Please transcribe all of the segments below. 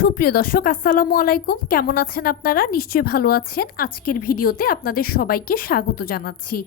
সুপ্রিয় দর্শক আসসালামু আলাইকুম, কেমন আছেন আপনারা? নিশ্চয়ই ভালো আছেন। আজকের ভিডিওতে আপনাদের সবাইকে স্বাগত জানাচ্ছি।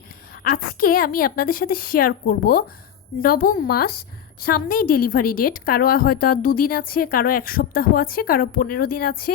আজকে আমি আপনাদের সাথে শেয়ার করব নবম মাস, সামনেই ডেলিভারি ডেট। কারো হয়তো আর দুদিন আছে, কারো এক সপ্তাহ আছে, কারো 15 দিন আছে।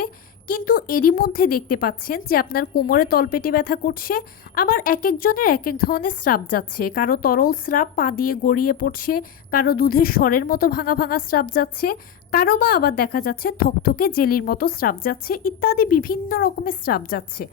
কিন্তু এরই মধ্যে দেখতে পাচ্ছেন যে আপনার কোমরে তলপেটে ব্যথা করছে। আবার এক একজনের এক এক ধরনের স্রাব যাচ্ছে। কারো তরল স্রাব পা দিয়ে গড়িয়ে পড়ছে, কারো দুধের স্বরের মতো ভাঙা ভাঙা স্রাব যাচ্ছে, কারো বা আবার দেখা যাচ্ছে থকথকে জেলির মতো স্রাব যাচ্ছে, ইত্যাদি বিভিন্ন রকমের স্রাব যাচ্ছে।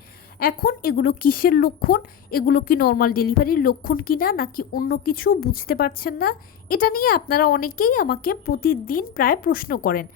এখন এগুলো কিসের লক্ষণ? এগুলো কি নর্মাল ডেলিভারির লক্ষণ কিনা নাকি অন্য কিছু বুঝতে পারছেন না? এটা নিয়ে আপনারা অনেকেই আমাকে প্রতিদিন প্রায় প্রশ্ন করেন।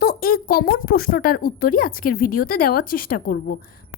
তো এই কমন প্রশ্নটার উত্তরই আজকের ভিডিওতে দেওয়ার চেষ্টা করব।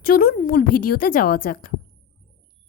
চলুন মূল ভিডিওতে যাওয়া যাক।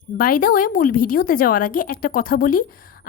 বাই দ্য ওয়ে, মূল ভিডিওতে যাওয়ার আগে একটা কথা বলি।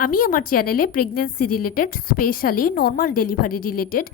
আমি আমার চ্যানেলে pregnancy related, specially normal delivery related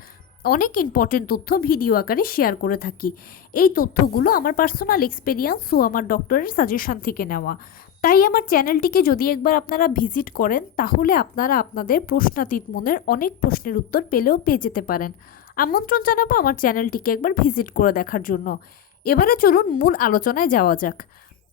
অনেক ইম্পর্টেন্ট তথ্য ভিডিও আকারে শেয়ার করে থাকি। এই তথ্যগুলো আমার পার্সোনাল এক্সপেরিয়েন্স ও আমার ডক্টরের সাজেশন থেকে নেওয়া। তাই আমার চ্যানেলটিকে যদি একবার আপনারা ভিজিট করেন, তাহলে আপনারা আপনাদের প্রশ্নাতীত মনের অনেক প্রশ্নের উত্তর পেয়ে যেতে পারেন। আমন্ত্রণ জানাবো আমার চ্যানেলটিকে একবার ভিজিট করে দেখার জন্য। এবারে চলুন মূল আলোচনায় যাওয়া যাক।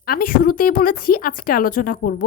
আমি শুরুতেই বলেছি আজকে আলোচনা করব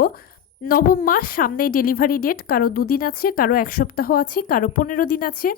নবম মাস, সামনেই ডেলিভারি ডেট। কারো দুদিন আছে, কারো এক সপ্তাহ আছে, কারো 15 দিন আছে।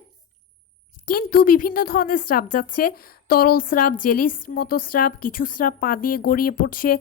কিন্তু বিভিন্ন ধরনের স্রাব যাচ্ছে। তরল স্রাব, জেলিস মতো স্রাব, কিছু স্রাব পা দিয়ে গড়িয়ে পড়ছে,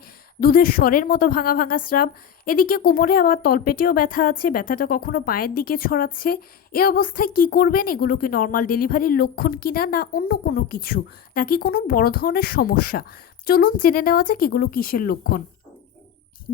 দুধের স্বরের মতো ভাঙা ভাঙা স্রাব। এদিকে কোমরে আবার তলপেটেও ব্যথা আছে, ব্যথাটা কখনো পায়ের দিকে ছড়াচ্ছে। এ অবস্থায় কি করবেন? এগুলো কি নর্মাল ডেলিভারির লক্ষণ কিনা, না অন্য কোনো কিছু, নাকি কোনো বড় ধরনের সমস্যা? চলুন জেনে নেওয়া যাক এগুলো কিসের লক্ষণ।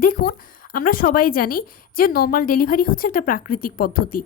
দেখুন, আমরা সবাই জানি যে নর্মাল ডেলিভারি হচ্ছে একটা প্রাকৃতিক পদ্ধতি।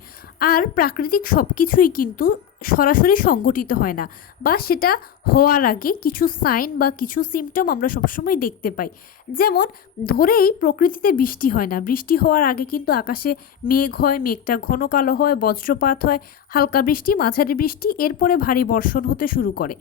আর প্রাকৃতিক সব কিছুই কিন্তু সরাসরি সংঘটিত হয় না, বা সেটা হওয়ার আগে কিছু সাইন বা কিছু সিমটম আমরা সবসময় দেখতে পাই। যেমন ধরেই প্রকৃতিতে বৃষ্টি হয় না, বৃষ্টি হওয়ার আগে কিন্তু আকাশে মেঘ হয়, মেঘটা ঘন কালো হয়, বজ্রপাত হয়, হালকা বৃষ্টি, মাঝারি বৃষ্টি, এরপরে ভারী বর্ষণ হতে শুরু করে।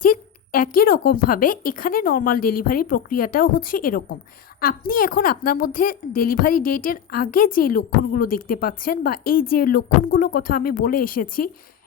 ঠিক একই রকমভাবে এখানে নর্মাল ডেলিভারি প্রক্রিয়াটাও হচ্ছে এরকম। আপনি এখন আপনার মধ্যে ডেলিভারি ডেটের আগে যে লক্ষণগুলো দেখতে পাচ্ছেন, বা এই যে লক্ষণগুলো কথা আমি বলে এসেছি,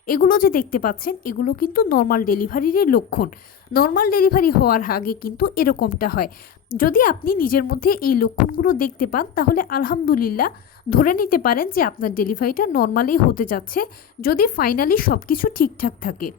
এগুলো যে দেখতে পাচ্ছেন, এগুলো কিন্তু নর্মাল ডেলিভারিরই লক্ষণ। নর্মাল ডেলিভারি হওয়ার আগে কিন্তু এরকমটা হয়। যদি আপনি নিজের মধ্যে এই লক্ষণগুলো দেখতে পান, তাহলে আলহামদুলিল্লাহ ধরে নিতে পারেন যে আপনার ডেলিভারিটা নর্মালি হতে যাচ্ছে, যদি ফাইনালি সব কিছু ঠিকঠাক থাকে।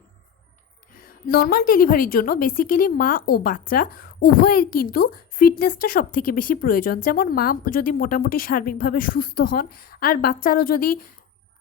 নর্মাল ডেলিভারির জন্য বেসিক্যালি মা ও বাচ্চা উভয়ের কিন্তু ফিটনেসটা সবথেকে বেশি প্রয়োজন। যেমন মা যদি মোটামুটি সার্বিকভাবে সুস্থ হন, আর বাচ্চারও যদি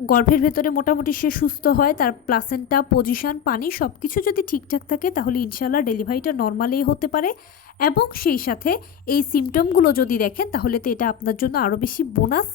গর্ভের ভেতরে মোটামুটি সে সুস্থ হয়, তার প্লাসেন্টা, পজিশন, পানি সব কিছু যদি ঠিকঠাক থাকে, তাহলে ইনশাল্লাহ ডেলিভারিটা নর্মালি হতে পারে। এবং সেই সাথে এই সিমটমগুলো যদি দেখেন, তাহলে তো এটা আপনার জন্য আরও বেশি বোনাস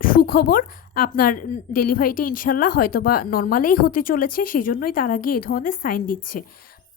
সুখবর। আপনার ডেলিভারিটা ইনশাল্লাহ হয়তো বা নর্মালেই হতে চলেছে, সেই জন্যই তার আগে এই ধরনের সাইন দিচ্ছে।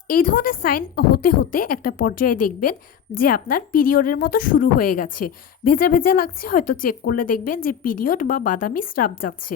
এই ধরনের সাইন হতে হতে একটা পর্যায়ে দেখবেন যে আপনার পিরিয়ডের মতো শুরু হয়ে গেছে, ভেজা ভেজা লাগছে, হয়তো চেক করলে দেখবেন যে পিরিয়ড বা বাদামি স্রাব যাচ্ছে।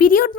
পিরিয়ড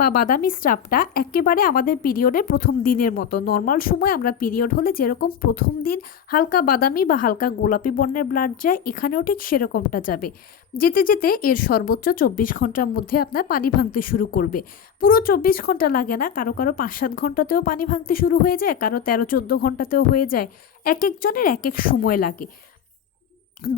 বা বাদামি স্রাবটা একেবারে আমাদের পিরিয়ডের প্রথম দিনের মতো। নর্মাল সময় আমরা পিরিয়ড হলে যেরকম প্রথম দিন হালকা বাদামি বা হালকা গোলাপি বর্ণের ব্লাড যায়, এখানেও ঠিক সেরকমটা যাবে। যেতে যেতে এর সর্বোচ্চ 24 ঘন্টার মধ্যে আপনার পানি ভাঙতে শুরু করবে। পুরো 24 ঘন্টা লাগে না, কারো কারো 5-7 ঘন্টাতেও পানি ভাঙতে শুরু হয়ে যায়, কারো 13-14 ঘন্টাতেও হয়ে যায়। এক একজনের এক এক সময় লাগে।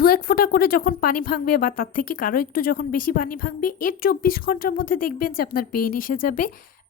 2-1 ফোঁটা করে যখন পানি ভাঙবে, বা তার থেকে কারো একটু যখন বেশি পানি ভাঙবে, এর 24 ঘন্টার মধ্যে দেখবেন যে আপনার পেইন এসে যাবে।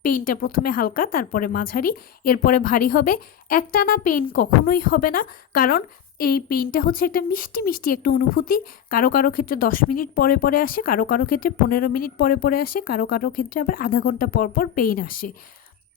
পেইনটা প্রথমে হালকা, তারপরে মাঝারি, এরপরে ভারী হবে। একটানা পেইন কখনোই হবে না, কারণ এই পেইনটা হচ্ছে একটা মিষ্টি মিষ্টি একটা অনুভূতি। কারো কারো ক্ষেত্রে 10 মিনিট পরে পরে আসে, কারো কারো ক্ষেত্রে 15 মিনিট পরে পরে আসে, কারো কারো ক্ষেত্রে আবার আধা ঘন্টা পর পর পেইন আসে।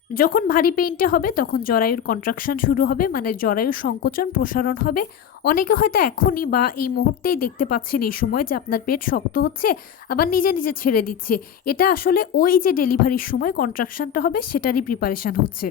যখন ভারী পেইনটা হবে, তখন জরায়ুর কন্ট্রাকশন শুরু হবে, মানে জরায়ুর সংকোচন প্রসারণ হবে। অনেকে হয়তো এখনই বা এই মুহূর্তেই দেখতে পাচ্ছেন এই সময় যে আপনার পেট শক্ত হচ্ছে, আবার নিজে নিজে ছেড়ে দিচ্ছে। এটা আসলে ওই যে ডেলিভারির সময় কন্ট্রাকশনটা হবে, সেটারই প্রিপারেশান হচ্ছে।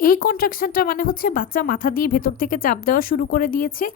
এই কন্ট্রাকশনটা মানে হচ্ছে বাচ্চা মাথা দিয়ে ভেতর থেকে চাপ দেওয়া শুরু করে দিয়েছে।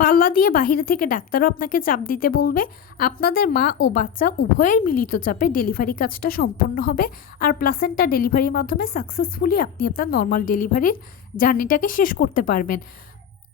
পাল্লা দিয়ে বাহিরে থেকে ডাক্তারও আপনাকে চাপ দিতে বলবে। আপনাদের মা ও বাচ্চা উভয়ের মিলিত চাপে ডেলিভারি কাজটা সম্পন্ন হবে, আর প্লাসেন্টা ডেলিভারির মাধ্যমে সাকসেসফুলি আপনি আপনার নর্মাল ডেলিভারির জার্নিটাকে শেষ করতে পারবেন।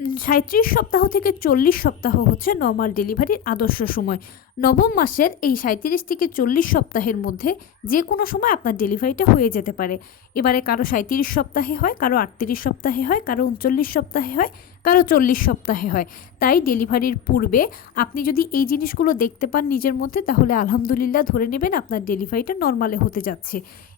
37 সপ্তাহ থেকে 40 সপ্তাহ হচ্ছে নর্মাল ডেলিভারির আদর্শ সময়। নবম মাসের এই 37 থেকে 40 সপ্তাহের মধ্যে যে কোনো সময় আপনার ডেলিভারিটা হয়ে যেতে পারে। এবারে কারো 37 সপ্তাহে হয়, কারো 38 সপ্তাহে হয়, কারো 39 সপ্তাহে হয়, কারো 40 সপ্তাহে হয়। তাই ডেলিভারির পূর্বে আপনি যদি এই জিনিসগুলো দেখতে পান নিজের মধ্যে, তাহলে আলহামদুলিল্লাহ ধরে নেবেন আপনার ডেলিভারিটা নর্মালে হতে যাচ্ছে।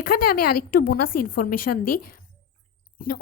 এখানে আমি আরেকটু বোনাস ইনফরমেশান দিই।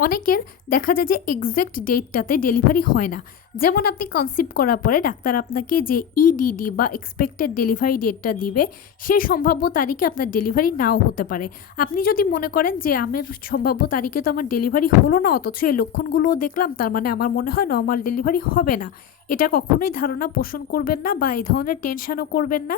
অনেকের দেখা যায় যে এক্স্যাক্ট ডেটটাতে ডেলিভারি হয় না। যেমন আপনি কনসিভ করার পরে ডাক্তার আপনাকে যে ইডিডি বা এক্সপেক্টেড ডেলিভারি ডেটটা দিবে, সেই সম্ভাব্য তারিখে আপনার ডেলিভারি নাও হতে পারে। আপনি যদি মনে করেন যে আমার সম্ভাব্য তারিখে তো আমার ডেলিভারি হলো না, অথচ এই লক্ষণগুলোও দেখলাম, তার মানে আমার মনে হয় নর্মাল ডেলিভারি হবে না, এটা কখনোই ধারণা পোষণ করবেন না বা এই ধরনের টেনশনও করবেন না।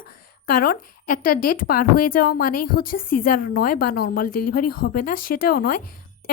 কারণ একটা ডেট পার হয়ে যাওয়া মানেই হচ্ছে সিজার নয় বা নর্মাল ডেলিভারি হবে না, সেটাও নয়।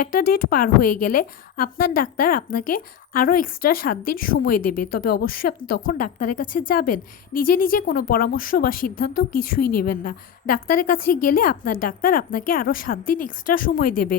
একটা ডেট পার হয়ে গেলে আপনার ডাক্তার আপনাকে আরও এক্সট্রা 7 দিন সময় দেবে। তবে অবশ্যই আপনি তখন ডাক্তারের কাছে যাবেন, নিজে নিজে কোনো পরামর্শ বা সিদ্ধান্ত কিছুই নেবেন না। ডাক্তারের কাছে গেলে আপনার ডাক্তার আপনাকে আরও 7 দিন এক্সট্রা সময় দেবে।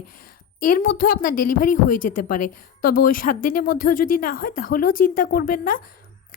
এর মধ্যেও আপনার ডেলিভারি হয়ে যেতে পারে। তবে ওই 7 দিনের মধ্যেও যদি না হয় তাহলেও চিন্তা করবেন না,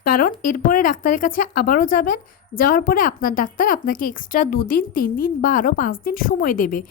কারণ এরপরে ডাক্তারের কাছে আবারও যাবেন। যাওয়ার পরে আপনার ডাক্তার আপনাকে এক্সট্রা 2 দিন, 3 দিন বা আরও 5 দিন সময় দেবে,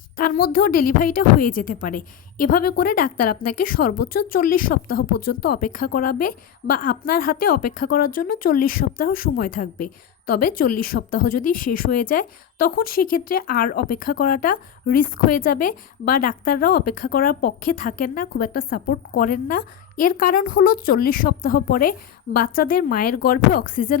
তার মধ্যেও ডেলিভারিটা হয়ে যেতে পারে। এভাবে করে ডাক্তার আপনাকে সর্বোচ্চ 40 সপ্তাহ পর্যন্ত অপেক্ষা করাবে বা আপনার হাতে অপেক্ষা করার জন্য 40 সপ্তাহ সময় থাকবে। তবে 40 সপ্তাহ যদি শেষ হয়ে যায় তখন সেক্ষেত্রে আর অপেক্ষা করাটা রিস্ক হয়ে যাবে বা ডাক্তাররাও অপেক্ষা করার পক্ষে থাকেন না, খুব একটা সাপোর্ট করেন না। এর কারণ হলো 40 সপ্তাহ পরে বাচ্চাদের মায়ের গর্ভে অক্সিজেন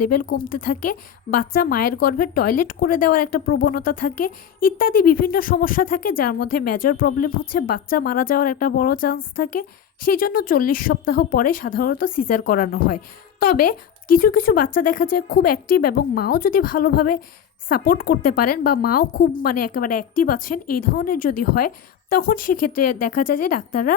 লেভেল কমতে থাকে, বাচ্চা মায়ের গর্ভে টয়লেট করে দেওয়ার একটা প্রবণতা থাকে, ইত্যাদি বিভিন্ন সমস্যা থাকে, যার মধ্যে মেজর প্রবলেম হচ্ছে বাচ্চা মারা যাওয়ার একটা বড় চান্স থাকে। সেই জন্য 40 সপ্তাহ পরে সাধারণত সিজার করানো হয়। তবে কিছু কিছু বাচ্চা দেখা যায় খুব অ্যাক্টিভ এবং মাও যদি ভালোভাবে সাপোর্ট করতে পারেন বা মাও খুব একেবারে অ্যাক্টিভ আছেন, এই ধরনের যদি হয় তখন সেক্ষেত্রে দেখা যায় যে ডাক্তাররা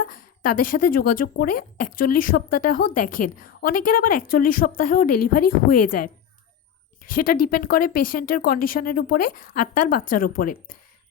তাদের সাথে যোগাযোগ করে 41 সপ্তাহটাও দেখেন। অনেকের আবার 41 সপ্তাহেও ডেলিভারি হয়ে যায়, সেটা ডিপেন্ড করে পেশেন্টের কন্ডিশনের উপরে আর তার বাচ্চার উপরে।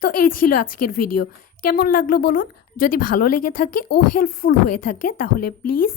তো এই ছিল আজকের ভিডিও। কেমন লাগলো বলুন? যদি ভালো লেগে থাকে ও হেল্পফুল হয়ে থাকে তাহলে প্লিজ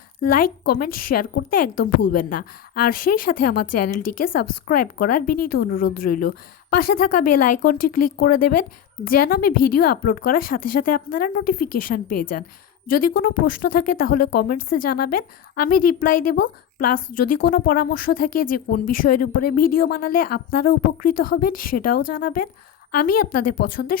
লাইক, কমেন্ট, শেয়ার করতে একদম ভুলবেন না। আর সেই সাথে আমার চ্যানেলটিকে সাবস্ক্রাইব করার বিনীত অনুরোধ রইল। পাশে থাকা বেল আইকনটি ক্লিক করে দেবেন যেন আমি ভিডিও আপলোড করার সাথে সাথে আপনারা নোটিফিকেশান পেয়ে যান। যদি কোনো প্রশ্ন থাকে তাহলে কমেন্টসে জানাবেন, আমি রিপ্লাই দেব। প্লাস যদি কোনো পরামর্শ থাকে যে কোন বিষয়ের উপরে ভিডিও বানালে আপনারা উপকৃত হবেন সেটাও জানাবেন। আমি আপনাদের পছন্দের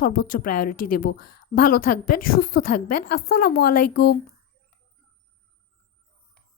সর্বোচ্চ প্রায়োরিটি দেব। ভালো থাকবেন, সুস্থ থাকবেন। আসসালামু আলাইকুম।